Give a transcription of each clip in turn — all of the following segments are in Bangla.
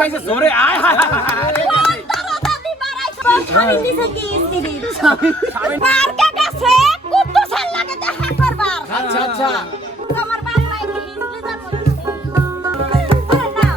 পাইছে জোরে আয় হায় হায় দাদি বাড়াইছো স্বামী নিছে কি স্ত্রী মার কে গেছে কুত্তু সাল লাগে দেখা করবার আচ্ছা আচ্ছা তোমার বাপ নাই কি হিজলি জানো আরে না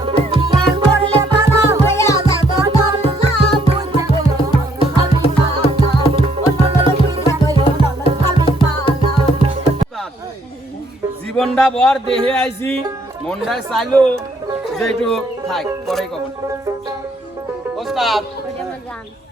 ইয়ার করলে ভালো হইয়া যাব বললা বুঝবো আমি পালা অন্য লোক বুঝা কইও না আমি পালা জীবনটা বর দেহে আইছি মনটায় চাইলো যে একটু থাক পরে কখন ওস্তাদ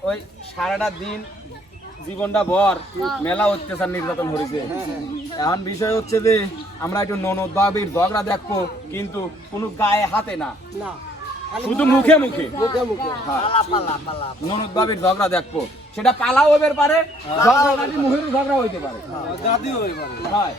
ওই সারাটা দিন জীবনটা ভর মেলা অত্যাচার নির্যাতন হয়েছে এখন বিষয় হচ্ছে যে আমরা একটু ননদ বাবির ঝগড়া দেখবো কিন্তু কোনো গায়ে হাতে না শুধু মুখে মুখে ননদ বাবির ঝগড়া দেখবো সেটা পালাও হইতে পারে মুখের ঝগড়া হইতে পারে দাদিও হইবে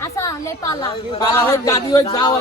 আচ্ছা লে পালা পালা হই দাদি হই যা হই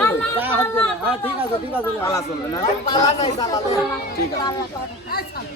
হ্যাঁ ঠিক আছে পালা চলবে না পালা নাই চালালে ঠিক আছে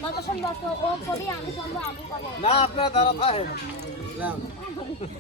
বাবা শুনবো তো ও কবি আমি শুনবো আমি কবো না আপনার দ্বারা থাকে না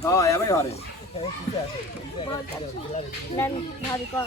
হ্যাঁ এবারে হরে নেন ভাবি কর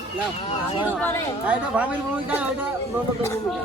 শুরু করে এটা ভাবির ভূমিকা ওটা ননদের ভূমিকা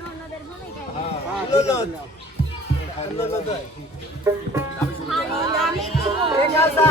ননদের ভূমিকা হ্যাঁ ননদ ননদ আমি ঠিক আছে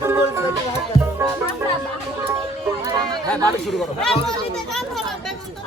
তুমি বলছো কি হ্যাঁ ভাবি শুরু করো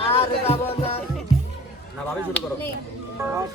আরে বাবা না না ভাবি শুরু করো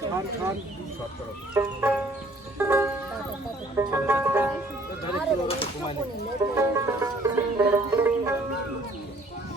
খান খান শর্ট করো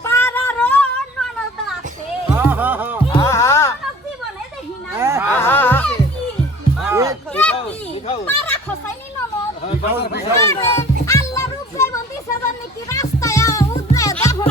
পারার ননদ আছে জীবনে দেখি না পারা খসাইনি ননদ আল্লাহ রূপ যেমন দিছে জানি কি রাস্তায় উদরে দেখো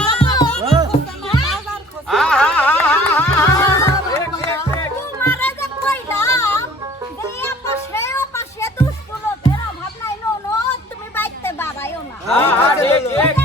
তোমারে যে কইলাম যে এ পাশে ও পাশে দুষ্কুলতের অভাব নাই ননদ তুমি বাইতে বাড়াইও না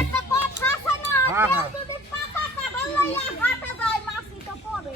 একটা কথা আছে না কেউ যদি পাতা কাটা লইয়া হাঁটে যায় মাছি তো পড়ে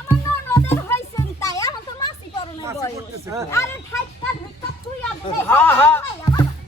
আমার ননদের হইছেন তাই এখন তো মাছি করনে বয়স আরে ঠাইকা ভিক্ষা তুই আপনি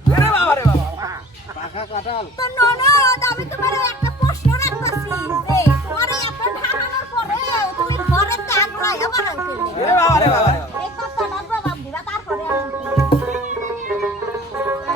আরে বাবা রে বাবা পাখা কাটাল তো ননদ আমি তোমার একটা প্রশ্ন রাখতেছি যে পরে এত ঢাকানোর পরে তুমি ঘরে ত্যাগ করাই আবার আনতে আরে বাবা রে বাবা এই কথাটা জবাব দিবা তারপরে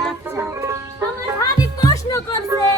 আচ্ছা আমার ভাবি প্রশ্ন করছে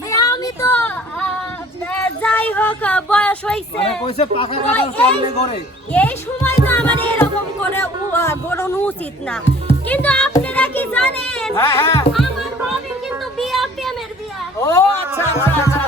যে আমি তো যাই হোক বয়স হইছে মানে কইছে পাখা কাটাল সামনে ঘরে এই সময় তো আমার এরকম করে বড়নো উচিত না কিন্তু আপনারা কি জানেন হ্যাঁ হ্যাঁ আমার ভাবি কিন্তু বিয়া প্রেমের বিয়া ও আচ্ছা আচ্ছা আচ্ছা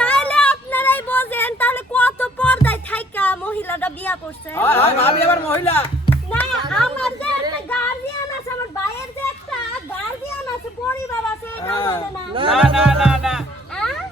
তাহলে আপনারাই বোঝেন তাহলে কত পর্দায় থাইকা মহিলাটা বিয়া করছে হ্যাঁ ভাবি আবার মহিলা না আমার যে একটা গার্ডিয়ান আছে আমার ভাইয়ের যে একটা গার্ডিয়ান আছে পরিবার আছে এটা বলে না না না না না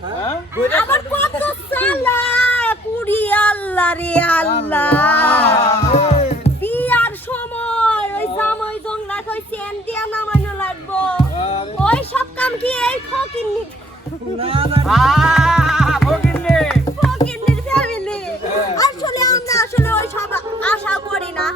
হ্যাঁ? আবার কত সালা কুড়ি আল্লাহ রে আল্লাহ বিয়ার সময় ওই জামাই জংলা কই চেন দিয়া নামানো লাগবো ওই সব কাম কি এই ফকিন্নি না না ফকিন্নির ফ্যামিলি আসলে আমরা আসলে ওই সব আশা করি না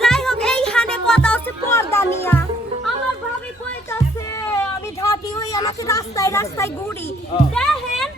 যাই হোক এইখানে কথা হচ্ছে পর্দা নিয়া আমার ভাবি কইতাছে আমি ঢাকি হই আমাকে রাস্তায় রাস্তায় ঘুরি দেখেন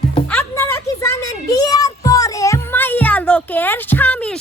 আপনারা কি জানেন বিয়ার পরে মাইয়া লোকের স্বামীর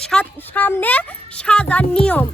সামনে সাজার নিয়ম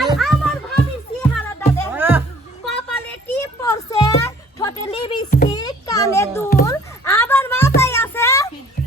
আর আমার ভাবির চেহারাটা দেখেন কপালে টিপ পড়ছে ঠোঁটে লিপস্টিক কানে দুল আবার মাথায় আছে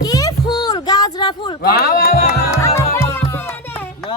কি ফুল গাজরা ফুল বাহ বাহ আমার ভাই আছে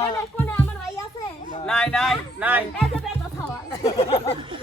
এনে কোনে আমার ভাই আছে নাই নাই নাই এই যে বেটা খাওয়া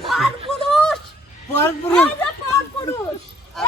পরপুরুষ পরপুরুষ এই যে পরপুরুষ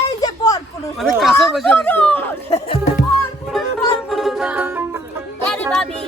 এই যে পরপুরুষ মানে কাছে বসে রইছে পরপুরুষ আরে ভাবি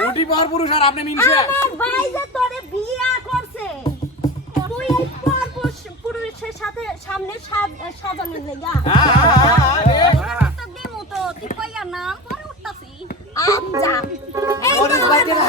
কোটি পর পুরুষ আর আপনি মিনছে আমার ভাই যে তোরে বিয়া করছে তুই এই পুরুষের সাথে সামনে সাজানোর লাগা তো দেমু তো তুই কইয়া না পরে উঠতাছি আচ্ছা এই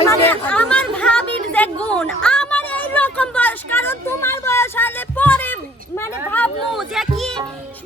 মানে আমার ভাবির যে গুণ আমার এই রকম বয়স কারণ তোমার বয়স হলে পরে মানে ভাবমু যে কি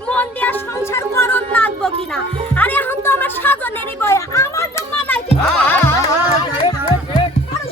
মন দিয়া সংসার করন লাগবো কিনা আর এখন তো আমার সাজনেরই বয়স আমার তো মানাই কি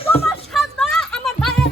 তোমার সাজবা আমার ভাইয়ের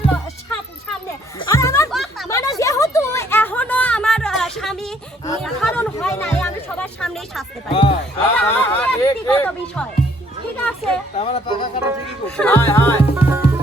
সামনে আর আমার মানে যেহেতু এখনো আমার স্বামী নির্ধারণ হয় নাই আমি সবার সামনেই সাজতে পারি ব্যক্তিগত বিষয় ঠিক আছে তাহলে পাকা কাটা ঠিকই করছে হাই হাই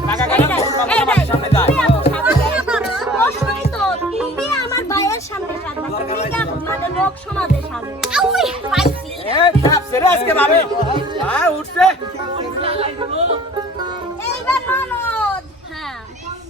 টাকা কাটা তোমার সামনে যায় প্রশ্নই তো তুমি আমার ভাইয়ের সামনে সাজবে তুমি মানে লোক সমাজের সামনে ওই পাইছি এ খাপ সেরে আজকে ভাবে হ্যাঁ উঠছে এইবার ননদ হ্যাঁ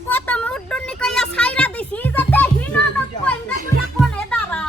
প্রথম উড্ডনি কইয়া ছাইরা দিছি যে দেখি ননদ কইনা তুইয়া কোনে দাঁড়া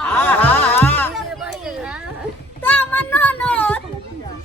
তো আমার ননদ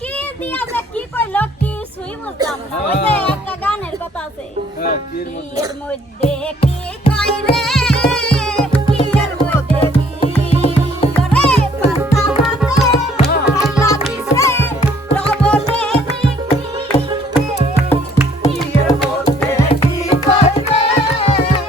কি দিয়া যে কি কইলো কি সুই বুঝলাম না ওই যে একটা গানের কথা আছে হ্যাঁ কি এর মধ্যে কি কই রে কি এর মধ্যে কি করে পাতা মাতে খেলা দিছে লবলে দেখি কি এর মধ্যে কি কই রে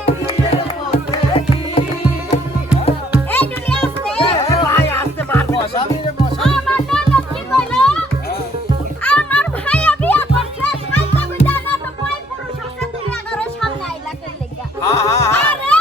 কি এর মধ্যে কি এই দুনিয়া আছে ভাই আসতে পারবো সামনে বসা আমার ননদ কি কইলো আমার ভাইয়া বিয়া করছে সাইতা কইতা না তো বই পুরুষ আছে তুই আগারে সামনে আইলা কে লাগা আরে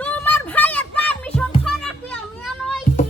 তোমার ভাইয়ের পারমিশন ছাড়া কি আমি আনইছি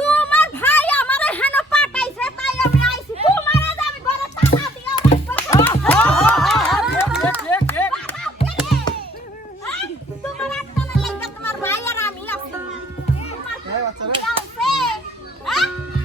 তোমার ভাই আমারে হেন পাঠাইছে তাই আমি আইছি তোমারে আমি ঘরে টাকা দিয়া তোমার আটকানা লাগা তোমার ভাই আর আমি আছি হ্যাঁ বাচ্চা রে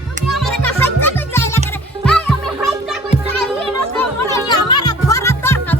তুমি আমার একটা হাইজা কই যাইলা করে এই আমি হাইজা কই যাই না তো মনে হয় আমার ধরা দরকার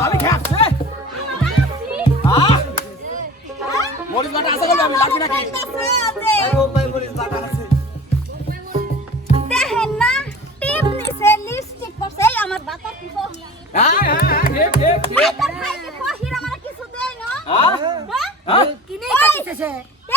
ভাবি খাপছে মরিচ বাটা আছে বলে আমি লাগি নাকি মুম্বাই পুলিশ বাটা আছে দেখেন না টিপ নিছে লিপস্টিক পরছে এই আমার বাতার কি কহি হ্যাঁ হ্যাঁ ঠিক বাতার ভাই কি কহির আমার কিছু দেই না হ্যাঁ কিনে কাটিতেছে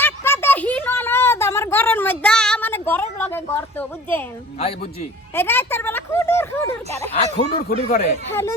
একটা দেহি ননদ আমার ঘরের মধ্যে মানে ঘরের লগে ঘর তো বুঝছেন আই বুঝছি এই রাতের বেলা খুডুর খুডুর করে খুঁডুর করে হ্যালো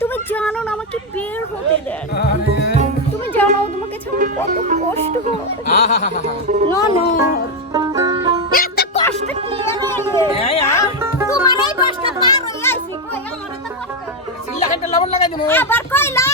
তুমি জানো না আমাকে বের হতে দেন তুমি জানো তোমাকে ছাড়া কত কষ্ট হয় ননদ এত কষ্ট কি এই আ তোমার এই কষ্ট পার হই আইছি কই আমার এত কষ্ট সিল্লা কাটে লবণ লাগাই দিমু আবার কইলা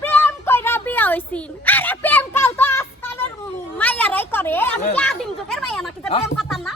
প্রেম কইরা বিয়া হইছিন আরে প্রেম কাল তো আজকালের মাইয়ারাই করে আমি কি আদিম যুগের মাইয়া নাকি তো প্রেম করতাম না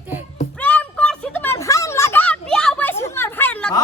ঠিক প্রেম করছি তোমার ভাইয়ের লাগা বিয়া হইছি তোমার ভাইয়ের লাগা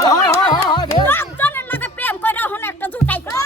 লোকজনের লাগা প্রেম কইরা হন একটা জুটাই করে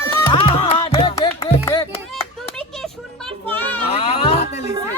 ঠিক তুমি কি শুনবার চাও হাতে লিছে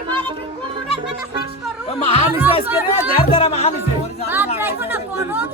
আমার কি কুমুরের কথা শ্বাস করু মহানিসে আজকে রে দেড় মহানিসে আর যাইবো না বলদ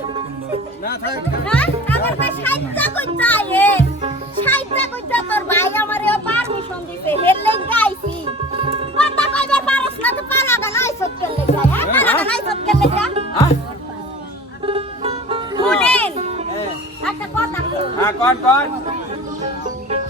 না থাক আমার ভাই সাইজা কই যায় সাইজা কই যা তোর ভাই আমারে পারমিশন দিছে হেললে গাইছি কথা কইবার পারছ না তো পালা গানাই সত্যি লেগা পালা গানাই সত্যি লেগা হ্যাঁ শুনেন একটা কথা হ্যাঁ কোন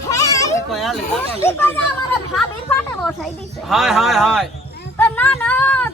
হ্যাঁ কয়ালে কি করে আমারে ভাবির পাটে বসাই দিছে হাই তো না না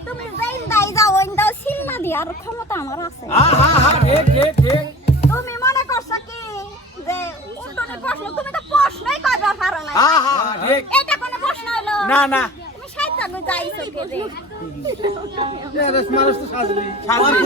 তুমি যাইন দাই যাও ওইন দাও সিলনা দিয়ার ক্ষমতা আমার আছে ঠিক তুমি মনে করছো কি যে উল্টোনে প্রশ্ন তুমি তো প্রশ্নই করবার পারো না ঠিক এটা কোনো প্রশ্ন হলো না তুমি সাইজা কই যাইছো কে রে এ মানুষ তো সাজলি সাজলি।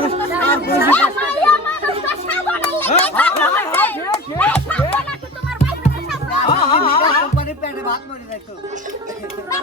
মাইয়া মানুষটা সাজানোর লাগি তোমার ভাই তোমার সাজা কোম্পানি পেটে ভাত মরে যাইতো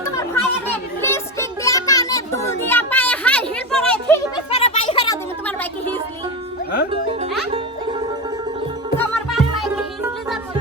তোমার ভাইয়ের লিপস্টিক দিয়া কানে দুল দিয়া পায়ে হাই হিল পরাই ফিলিপে ফেরে পাই ফেরা তুমি তোমার ভাইকে হিজলি হ্যাঁ হ্যাঁ তোমার ভাইকে হিজলি জানো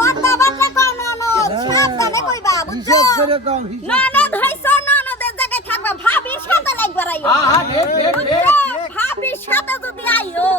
কথাবার্তা কও ননদ সাবধানে কইবা বুঝছো হিসাব করে কম হিসাব ননদ হইছো ননদের জায়গায় থাকবা ভাবির সাথে লাগবা রাইও ঠিক ভাবির সাথে যদি আইও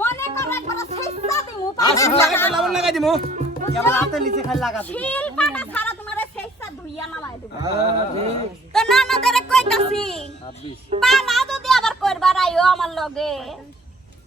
মনে করো একবার চেষ্টা দিমু আসিস লাগাই লবণ লাগাই দিমু কেবল হাতে লিছে খালি লাগা দিবি শিল পাটা ছাড়া তোমারে চেষ্টা ধুইয়া নামাই দেব ঠিক তো ননদের কইতাছি 26 পালা যদি আবার করবা রাইও আমার লগে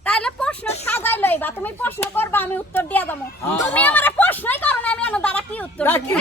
তাহলে প্রশ্ন সাজাই লইবা তুমি প্রশ্ন করবা আমি উত্তর দিয়া যাবো তুমি আমারে প্রশ্নই করো না আমি আনো দ্বারা কি উত্তর দিব?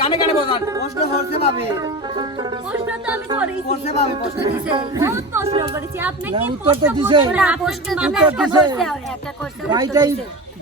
গানে বোঝান প্রশ্ন হচ্ছে পাবে প্রশ্ন তো আমি করেছি করতে পাবে প্রশ্ন বহুত প্রশ্ন করেছি আপনি কি উত্তর তো দিছে। প্রশ্ন মানে উত্তর একটা দিছে। করতে একটা করতে ভাইটাই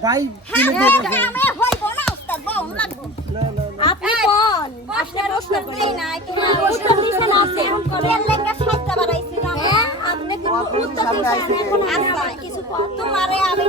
ভাই হ্যাঁ আমি হইব না উস্তাদ বাউ লাগবো আপনি কোন প্রশ্নের উত্তর দেই না তুমি উত্তর দিছেন আপনি এখন করেন লেখা সাইতা বাড়াইছি জানেন আপনি কিন্তু উত্তর দিছেন এখন আচ্ছা কিছু তোমারে আমি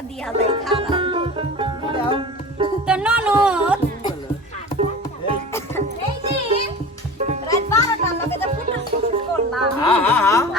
একটা দিয়া যায় খারাপ তো ননদ এই যে রাত 12টার লগে যে ফুটুস করলাম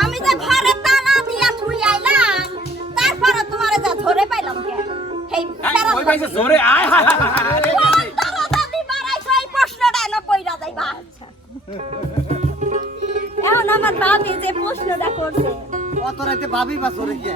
আমি যে ঘরে তালা দিয়া থুই আইলাম তারপরে তোমারে যা ধরে পাইলাম কে এই ওই ভাই জোরে আয় হায় এখন আমার ভাবি যে প্রশ্নটা করছে অত রাতে ভাবি বা সরে গিয়ে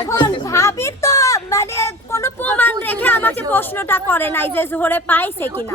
এখন ভাবির তো মানে কোনো প্রমাণ রেখে আমাকে প্রশ্নটা করে নাই যে ঝরে পাইছে কিনা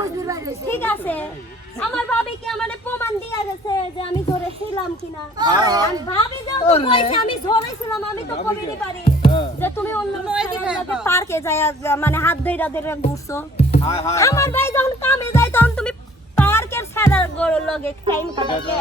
ঠিক আছে আমার ভাবি কি আমারে প্রমাণ দিয়া গেছে যে আমি ঝরে ছিলাম কিনা ভাবি যে কইছে আমি ঝরে ছিলাম আমি তো কবিরই পারি যে তুমি অন্য পার্কে যায় মানে হাত ধইরা ধইরা ঘুরছো আমার ভাই যখন কামে যায় তখন তুমি পার্কের সাদার গরুর লগে টাইম কাটাকে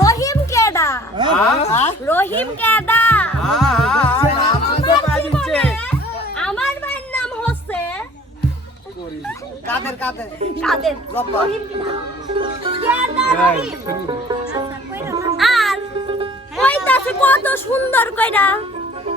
রহিম কেডা রহিম কেডা আমার ভাইয়ের নাম হচ্ছে কাদের কাদের কাদের রহিম কেডা রহিম আর কইতাছে কত সুন্দর কইরা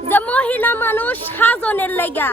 যে মহিলা মানুষ সাজনের লাগা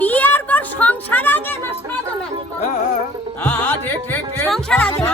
বিয়ার পর সংসার আগে না সাজন আগে ঠিক ঠিক ঠিক সংসার আগে না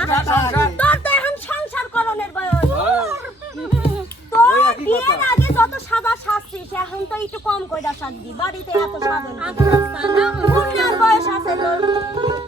তোর তো এখন সংসার করণের বয়স তো বিয়ের আগে যত সাদা সাজছিস এখন তো একটু কম কইরা সাজবি বাড়িতে এত সাজন পূর্ণার বয়স আছে তোর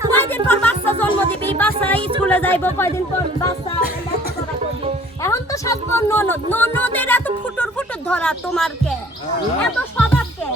কয়দিন পর বাচ্চা জন্ম দিবি বাচ্চা স্কুলে যাইবো কয়দিন পর বাচ্চা লেখাপড়া করবি এখন তো সাজবো ননদ ননদের এত ফুটুর ফুটুর ধরা তোমার কে এত স্বভাব কে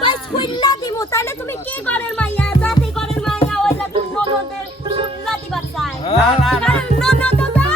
কই ছুইল্লা দিমু তাহলে তুমি কি ঘরের মাইয়া জাতি ঘরের মাইয়া ওইলা তুমি ননদের ছুইল্লা দিবা চাই কারণ ননদ না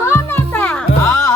ননদা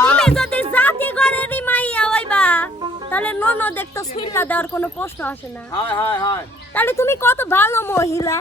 তুমি যদি জাতি ঘরেরই মাইয়া হইবা তাহলে ননদের তো ছুইল্লা দেওয়ার কোনো প্রশ্ন আসে না হায় হায় হায় তাহলে তুমি কত ভালো মহিলা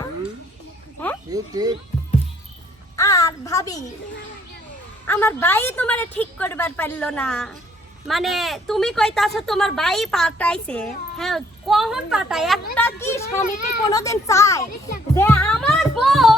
হ্যাঁ ঠিক ঠিক আর ভাবি আমার ভাই তোমারে ঠিক করবার পারলো না মানে তুমি কইতাছো তোমার ভাই পাঠাইছে হ্যাঁ কখন পাঠায় একটা কি স্বামী কি কোনোদিন চায় যে আমার বউ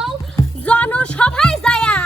জনসভায় যায়া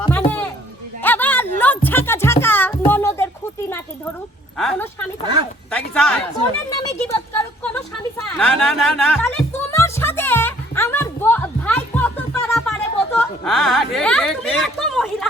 মানে এবার লোক ঝাঁকা ঝাঁকা ননদের খুঁটি নাটি ধরুক কোন স্বামী চায় তাই কি চাই বোনের নামে গিবত করুক কোন স্বামী চায় না না না না তাহলে তোমার সাথে আমার ভাই কত পারা পারে বতো হ্যাঁ ঠিক ঠিক ঠিক এত মহিলা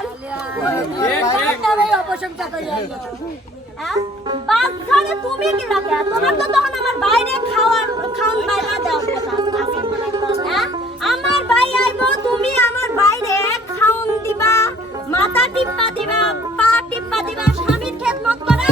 ঠিক ঠিক অপসংখ্যা করে বাচ্চারে তুমি কি রাখে তোমার তো তখন আমার বাইরে খাওয়ান বাইরে দাও আমার ভাই আইবো তুমি আমার বাইরে খাওন দিবা মাথা টিপা দিবা পা টিপা দিবা স্বামীর খেদমত করা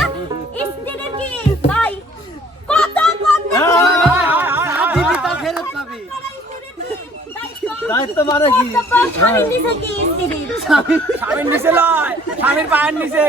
স্ত্রীর কি ভাই কত দিবি তা ফেরত পাবি দায়িত্ব মানে কি স্বামীর নিচে কি স্ত্রীর স্বামীর নিচে লয় স্বামীর পায়ের নিচে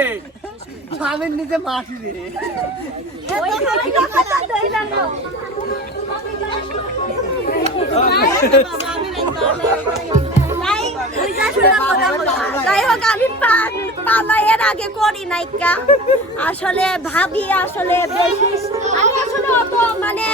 স্বামীর নিচে মাটি রে ওই খালি কথা ধইলাম না যাই হোক আমি পালাইয়ের আগে করি নাইকা আসলে ভাবি আসলে বেশি আমি আসলে অত মানে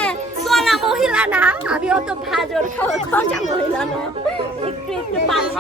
সোনা মহিলা না আমি অত ভাজর খোঁজা মহিলা না একটু একটু পাচ্ছি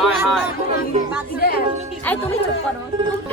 এই তুমি চুপ করো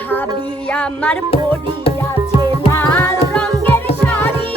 ভাবি আমার পরি আছে লাল রঙের শাড়ি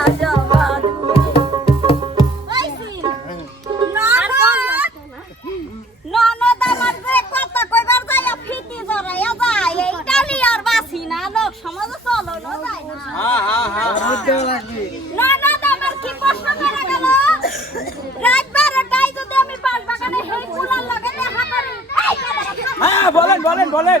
বলেন বলেন বলেন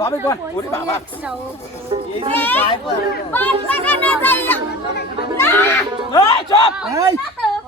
ভাবি কোন ওরে বাবা এই যে পায় পায় এই চুপ এই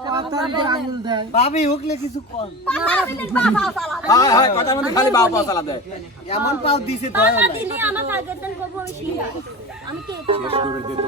পাতার উপর আঙুল দেয় ভাবি হুকলে কিছু কর হায় হায় কথার মধ্যে খালি বাবা পাসালা দেয় এমন পাও দিছে দয়া নাই দিলে আমাকে আগের দিন করবো আমি কে শেষ করে দিত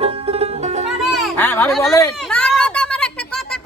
হ্যাঁ ভাবি বলেন না আমার একটা কথা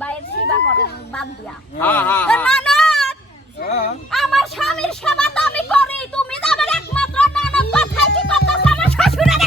বাইরের সেবা করে বাদ দিয়া হ্যাঁ হ্যাঁ তো হ্যাঁ। ননদ হ্যাঁ। আমার স্বামীর সেবা তো আমি করি তুমি তো আমার একমাত্র ননদ কোথায় কি করতেছ আমার শ্বশুরের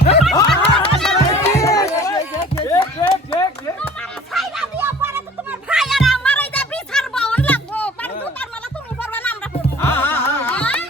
ঠিক, ঠিক, ঠিক। তোমার ছাইরা দিয়া পরে তো তোমার ভাই আর আমার এই যে বিচার বাউন লাগবো মানে দুটার মালা তুমি পরবে না আমরা পরবো হ্যাঁ, হ্যাঁ, হ্যাঁ।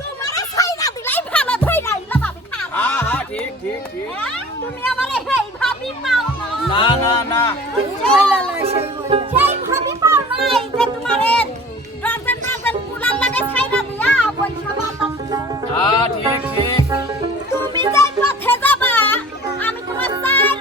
তোমার ছাইরা দিলাই ভালো ধইরা ইলা ভাবি খারাপ হ্যাঁ হ্যাঁ ঠিক ঠিক ঠিক। তুমি আমারে হেই ভাবি পাও না না না। সেই ভাবি পাও নাই যে তোমারে ডজন ডজন পুলার লাগে ছাইরা দিয়া পয়সা বাতাস হ্যাঁ ঠিক ঠিক। তুমি যে পথে যাবা আমি তোমার চাল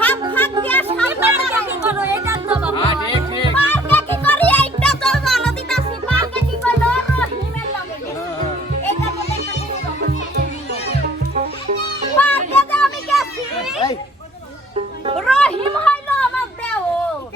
হাত হাত দিয়া সামনে কি করো এটা তো বাবা হ্যাঁ ঠিক ঠিক। পার্কে কি করি এইটা তো ভালো দিতাছি পার্কে কি কইলো রহিমের লাগে এটা তো পার্কে যে আমি গেছি এই রহিম হইলো আমার দেও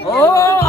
ও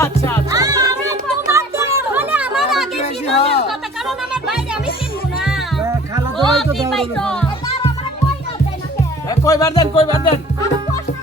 আচ্ছা আচ্ছা। আমি তোমার দেওর হলে আমার আগে চিনার কথা কারণ আমার বাইরে আমি চিনবো না খালা ও দোয়াই তো কি দাও পাইতো তার আমার কই যাচ্ছে না কে কইবার দেন কইবার দেন। আমি প্রশ্ন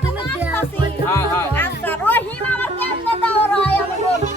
আসছি হ্যাঁ হ্যাঁ। আচ্ছা রহিম আমার কেমনে দাও রয় আমি বলি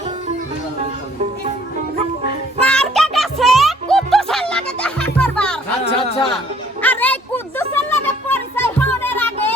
পার্কে গেছে কুদ্দুসের লাগে দেখা করবার আচ্ছা আচ্ছা। আর এই কুদ্দুসের লাগে পরিচয় হওয়ার আগে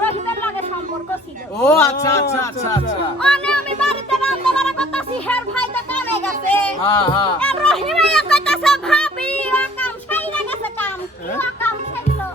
রহিমের লাগে সম্পর্ক ছিল ও আচ্ছা আচ্ছা আচ্ছা আচ্ছা। মানে আমি বাড়িতে রান্না বাড়া করতেছি হের ভাই তো কামে গেছে হ্যাঁ হ্যাঁ। আর রহিমে কইতাছে ভাবি ও কাম সাইরা গেছে কাম ও কাম সাইলো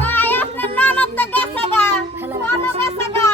ভাই আপনার ননদ তো গেছে গা কোন গেছে গা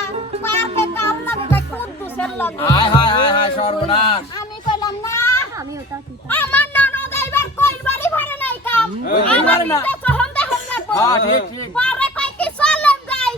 পার্কে কাম লাগে ভাই কুদ্দুসের লাগে হায় হায় হায় হায় সর্বনাশ। আমি কইলাম না আমি ওটা কি আমার ননদ এইবার কইবারই পারে নাই কাম কইবারই পারে না। তখন দেখুন লাগবো হ্যাঁ ঠিক ঠিক। পরে কই কি চলেন যাই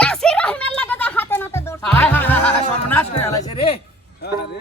গেছি রহিমের লাগে যা হাতে নাতে দৌড়ছে হায় হায় হায় হায় সর্বনাশ করে আলাইছে রে।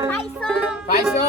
পাইছো পাইছো।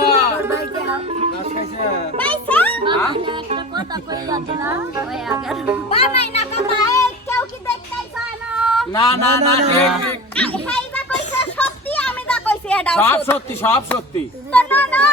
গাছ খাইছে পাইছো হ্যাঁ? একটা কথা কইলা দিলা ওই আগে বানাই না কথা এই কেউ কি দেখতাইছো না না না না ঠিক ঠিক। হেই যা কইছে সত্যি আমি যা কইছি এটা সব সত্যি সব সত্যি। তো না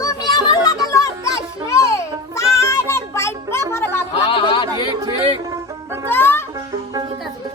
তুমি আমার লাগে লড় যাস রে তাইরে বাইকটা পরে বাবা হ্যাঁ হ্যাঁ ঠিক ঠিক।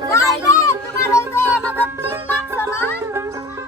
তোমার ওই যে আমাদের 3 লাখ না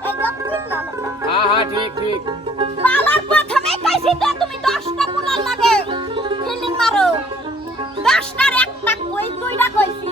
এটা 3 লাখ হ্যাঁ হ্যাঁ ঠিক ঠিক। পালার প্রথমে কইছি তো তুমি 10টা পুলার লাগে ফিল্ডিং মারো 10টার একটা কই দুইটা কইছি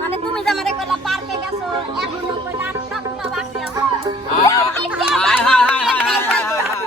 মানে তুমি যে আমারে কইলা পার্কে গেছো এখনো কইলা 8টা বাকি আছে হায় হায় হায় হায় হায় হায় হায়।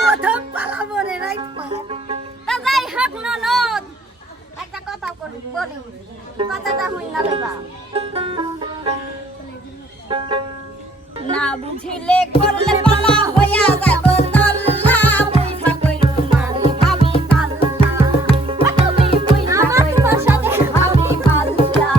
প্রথম পালা বলে রাইট তা যাই হোক ননদ একটা কথা বলি কথাটা হই না দেবা না বুঝিলে করলে বলা হইয়া যাব দল্লা পয়সা কইরো না রে আমি পাল্লা তুমি পয়সা আমার সাথে আমি পাল্লা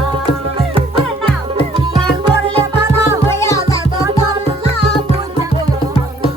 না বুঝিয়া করলে বলা হইয়া যাব দল্লা পয়সা কইরো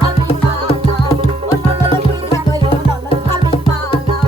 আমি পাল্লা অন্য লোক পয়সা কইরো না আমি পাল্লা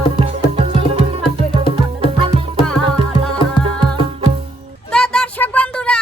তুমি পয়সা কইরো না আমি পাল্লা তো দর্শক বন্ধুরা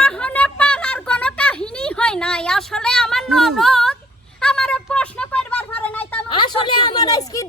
ওখানে পালার কোনো কাহিনী হয় নাই আসলে আমার ননদ আমারে প্রশ্ন করবার পারে নাই তা আসলে আমার আজকে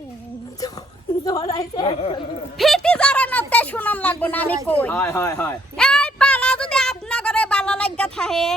ধরাইছে ফিতি জড়ানোতে শুনাম লাগবে না আমি কই হায় হায় হায়। এই পালা যদি আপনা করে ভালো লাগা থাকে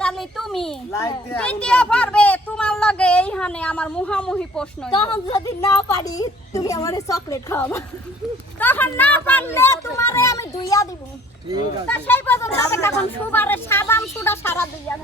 তাহলে তুমি লাইতে দ্বিতীয় পর্বে তোমার লাগে এইখানে আমার মুহামুহি প্রশ্ন তখন যদি না পারি তুমি আমারে চকলেট খাওয়াবা তখন না পারলে তোমারে আমি দুইয়া দিব ঠিক আছে তা সেই পর্যন্ত তখন সুবারে সাবান সুডা সারা দুইয়া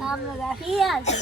কি আছে